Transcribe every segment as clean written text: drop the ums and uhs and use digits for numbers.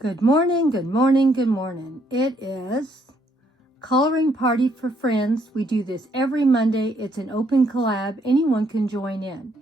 Good morning, good morning, good morning. It is Coloring Party for Friends. We do this every Monday. It's an open collab. Anyone can join in.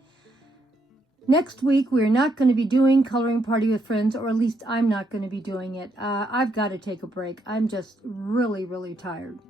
Next week, we're not going to be doing Coloring Party with Friends, or at least I'm not going to be doing it. I've got to take a break. I'm just really tired.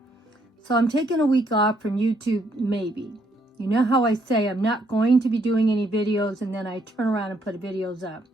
So I'm taking a week off from YouTube, maybe. You know how I say I'm not going to be doing any videos, and then I turn around and put videos up.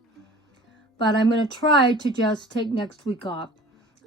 But I'm going to try to just take next week off.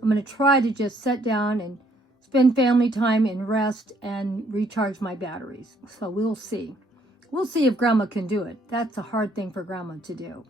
I'm going to try to just sit down and spend family time and rest and recharge my batteries. So we'll see. We'll see if Grandma can do it. That's a hard thing for Grandma to do.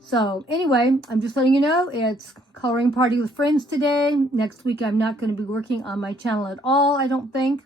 So anyway, I'm just letting you know it's Coloring Party with Friends today. Next week I'm not going to be working on my channel at all, I don't think.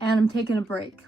And I'm taking a break.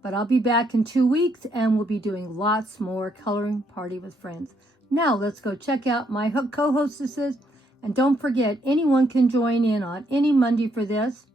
But I'll be back in 2 weeks and we'll be doing lots more Coloring Party with Friends. Now let's go check out my co-hostesses. And don't forget, anyone can join in on any Monday for this.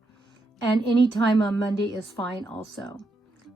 And any time on Monday is fine also.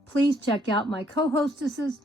Please check out my co-hostesses.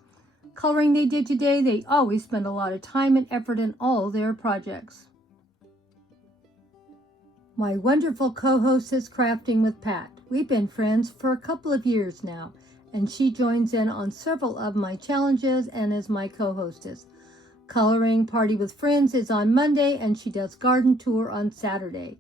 Coloring they did today, they always spend a lot of time and effort in all their projects. My wonderful co-hostess, Crafting with Pat. We've been friends for a couple of years now. And she joins in on several of my challenges and is my co-hostess. Coloring Party with Friends is on Monday, and she does Garden Tour on Saturday.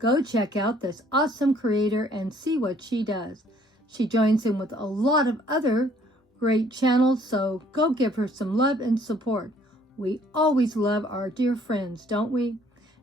Go check out this awesome creator and see what she does. She joins in with a lot of other great channels, so go give her some love and support. We always love our dear friends, don't we?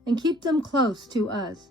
And keep them close to us.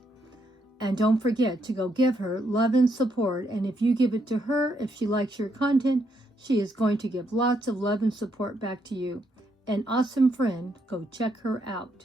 And don't forget to go give her love and support. And if you give it to her, if she likes your content, she is going to give lots of love and support back to you. An awesome friend. Go check her out.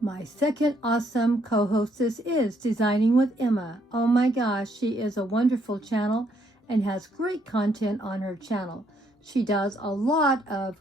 My second awesome co-hostess is Designing with Emma. Oh my gosh, she is a wonderful channel and has great content on her channel. She does a lot of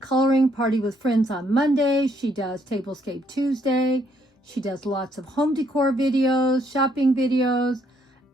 Coloring Party with Friends on Monday. She does Tablescape Tuesday. She does lots of home decor videos, shopping videos,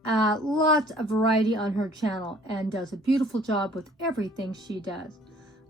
lots of variety on her channel, and does a beautiful job with everything she does.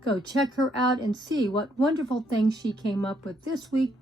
Go check her out and see what wonderful things she came up with this week.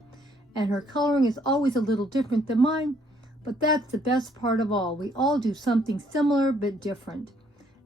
And her coloring is always a little different than mine, but that's the best part of all. We all do something similar but different.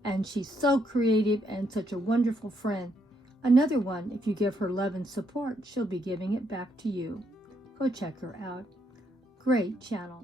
And she's so creative and such a wonderful friend. Another one, if you give her love and support, she'll be giving it back to you. Go check her out. Great channel.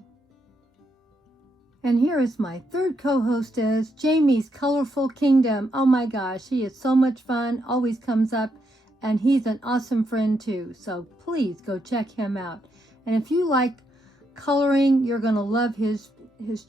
And here is my third co-hostess, Jamie's Colorful Kingdom. Oh my gosh, he is so much fun, always comes up, and he's an awesome friend too. So please go check him out. And if you like coloring, you're going to love his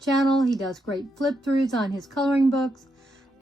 channel. He does great flip-throughs on his coloring books,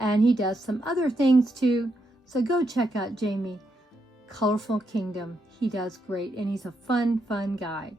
and he does some other things too. So go check out Jamie, Colorful Kingdom. He does great, and he's a fun guy.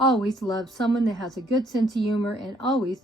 Always loves someone that has a good sense of humor and always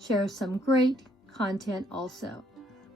shares some great content also.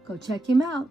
Go check him out.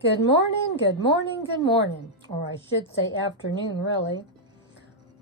Good morning, good morning, good morning. Or I should say afternoon, really.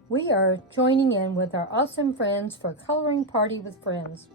We are joining in with our awesome friends for Coloring Party with Friends.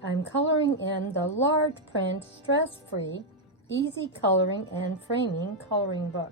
I'm coloring in the large print, stress-free, easy coloring and framing coloring book.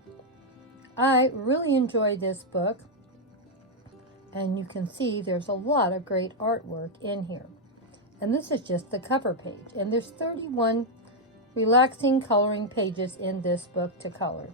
I really enjoyed this book, and you can see there's a lot of great artwork in here. And this is just the cover page, and there's 31 relaxing coloring pages in this book to color.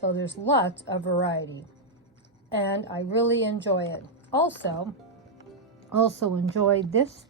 So there's lots of variety, and I really enjoy it. Also enjoyed this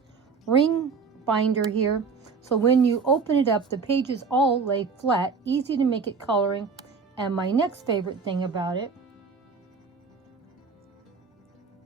ring binder here. So when you open it up, the pages all lay flat, easy to make it coloring. And my next favorite thing about it,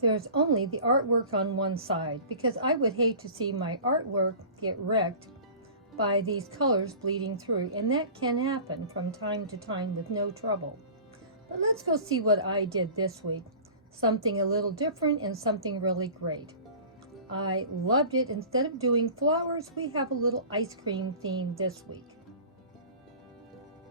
there's only the artwork on one side, because I would hate to see my artwork get wrecked by these colors bleeding through, and that can happen from time to time with no trouble. But let's go see what I did this week. Something a little different and something really great. I loved it. Instead of doing flowers, we have a little ice cream theme this week.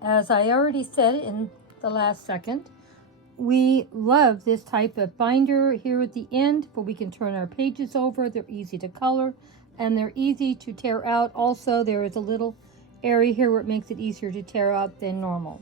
As I already said in the last second, we love this type of binder here at the end, where we can turn our pages over. They're easy to color and they're easy to tear out. Also, there is a little area here where it makes it easier to tear out than normal.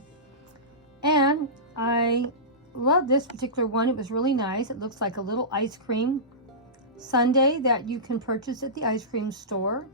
And I love this particular one. It was really nice. It looks like a little ice cream sundae that you can purchase at the ice cream store.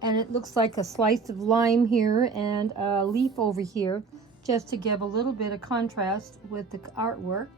And it looks like a slice of lime here and a leaf over here, just to give a little bit of contrast with the artwork.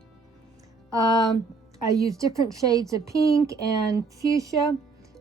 I used different shades of pink and fuchsia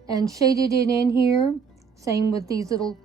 and shaded it in here. Same with these little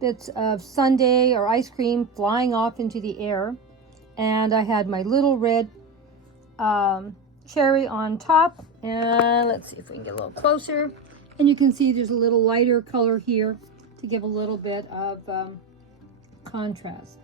bits of sundae or ice cream flying off into the air. And I had my little red cherry on top. And let's see if we can get a little closer. And you can see there's a little lighter color here to give a little bit of contrast.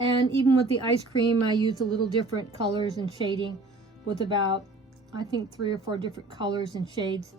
And even with the ice cream, I used a little different colors and shading with about, I think, 3 or 4 different colors and shades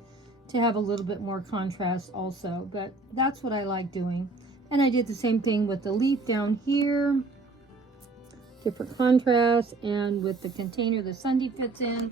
to have a little bit more contrast also. But that's what I like doing. And I did the same thing with the leaf down here. Different contrast. And with the container the sundae fits in.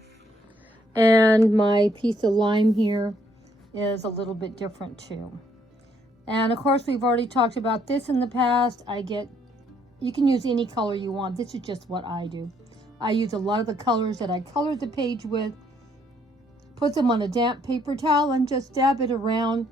And my piece of lime here is a little bit different too. And of course, we've already talked about this in the past. You can use any color you want. This is just what I do. I use a lot of the colors that I colored the page with, put them on a damp paper towel and just dab it around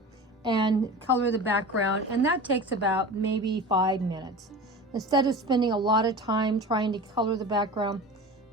and color the background. And that takes about maybe 5 minutes. Instead of spending a lot of time trying to color the background,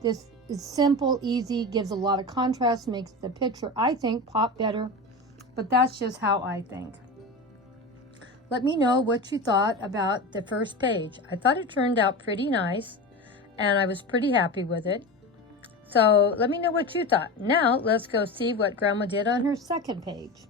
this is simple, easy, gives a lot of contrast, makes the picture, I think, pop better. But that's just how I think. Let me know what you thought about the first page. I thought it turned out pretty nice, and I was pretty happy with it. So let me know what you thought. Now let's go see what Grandma did on her second page.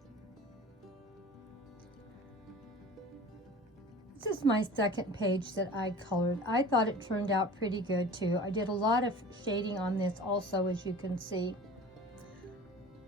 This is my second page that I colored. I thought it turned out pretty good too. I did a lot of shading on this also, as you can see.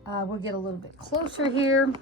We'll get a little bit closer here.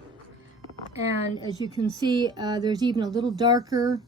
And as you can see, there's even a little darker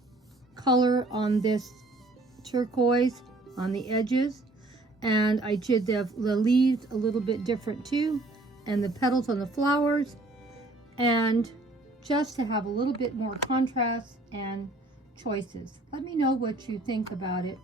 color on this turquoise on the edges. And I did the leaves a little bit different too. And the petals on the flowers. And just to have a little bit more contrast and choices. Let me know what you think about it.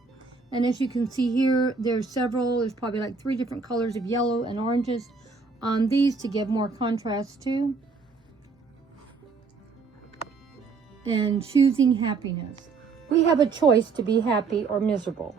And as you can see here, there's probably like 3 different colors of yellow and oranges on these to give more contrast too. And choosing happiness. We have a choice to be happy or miserable.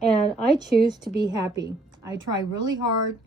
And I choose to be happy. I try really hard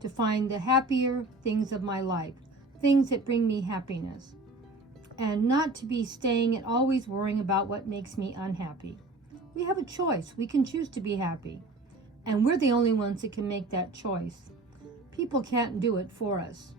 to find the happier things of my life. Things that bring me happiness. And not to be staying and always worrying about what makes me unhappy. We have a choice. We can choose to be happy. And we're the only ones that can make that choice. People can't do it for us.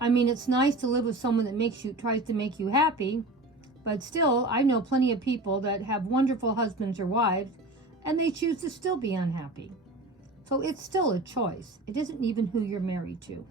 I mean, it's nice to live with someone that tries to make you happy, but still, I know plenty of people that have wonderful husbands or wives, and they choose to still be unhappy. So it's still a choice. It isn't even who you're married to.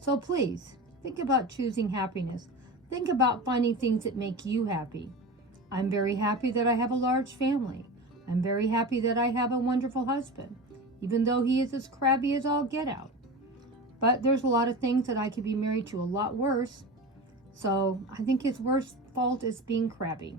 So please, think about choosing happiness. Think about finding things that make you happy. I'm very happy that I have a large family. I'm very happy that I have a wonderful husband, even though he is as crabby as all get out. But there's a lot of things that I could be married to a lot worse. So I think his worst fault is being crabby.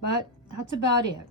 But that's about it.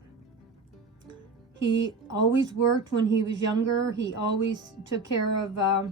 He always worked when he was younger. He always took care of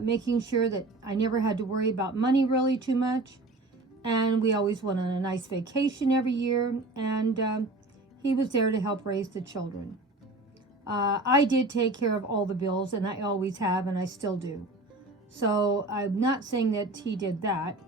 making sure that I never had to worry about money really too much. And we always went on a nice vacation every year. And he was there to help raise the children. I did take care of all the bills, and I always have, and I still do. So I'm not saying that he did that,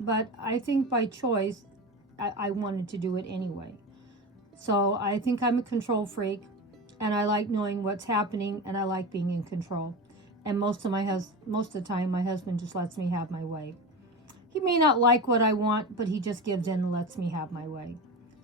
but I think by choice, I wanted to do it anyway. So I think I'm a control freak, and I like knowing what's happening, and I like being in control. And most of the time, my husband just lets me have my way. He may not like what I want, but he just gives in and lets me have my way.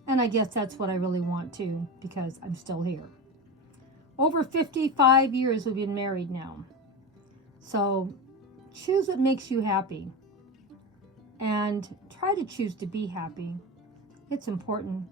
And I guess that's what I really want too, because I'm still here. Over 55 years we've been married now. So choose what makes you happy. And try to choose to be happy. It's important.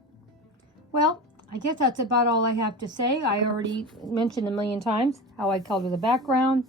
Well, I guess that's about all I have to say. I already mentioned a million times how I color the background,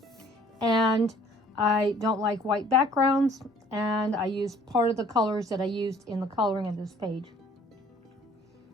and I don't like white backgrounds, and I use part of the colors that I used in the coloring of this page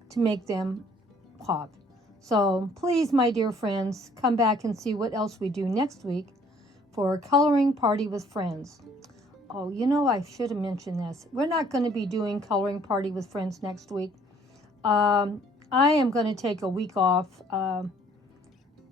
to make them pop. So please, my dear friends, come back and see what else we do next week for a coloring party with friends. Oh, you know, I should have mentioned this. We're not going to be doing coloring party with friends next week. I am going to take a week off. I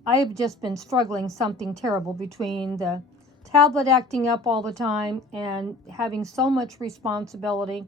have just been struggling something terrible between the tablet acting up all the time and having so much responsibility.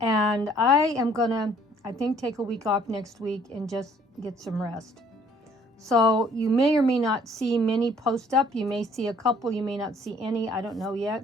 And I am going to, I think, take a week off next week and just get some rest. So you may or may not see many post up. You may see a couple. You may not see any. I don't know yet.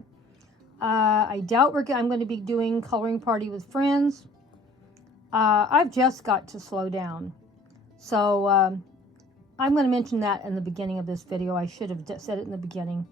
I doubt I'm going to be doing coloring party with friends. I've just got to slow down. So I'm going to mention that in the beginning of this video. I should have said it in the beginning.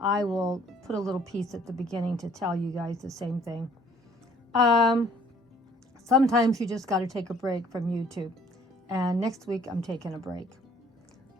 I will put a little piece at the beginning to tell you guys the same thing. Sometimes you just got to take a break from YouTube. And next week I'm taking a break.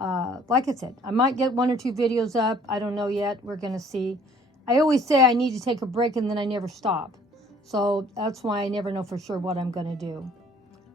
Like I said, I might get 1 or 2 videos up. I don't know yet. We're going to see. I always say I need to take a break and then I never stop. So that's why I never know for sure what I'm going to do.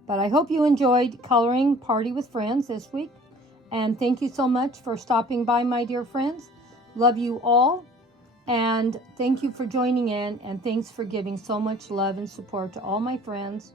But I hope you enjoyed Coloring Party with Friends this week. And thank you so much for stopping by, my dear friends. Love you all. And thank you for joining in. And thanks for giving so much love and support to all my friends.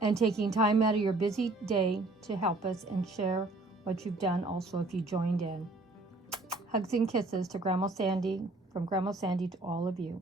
And taking time out of your busy day to help us and share what you've done also if you joined in. Hugs and kisses to Grandma Sandy, from Grandma Sandy to all of you.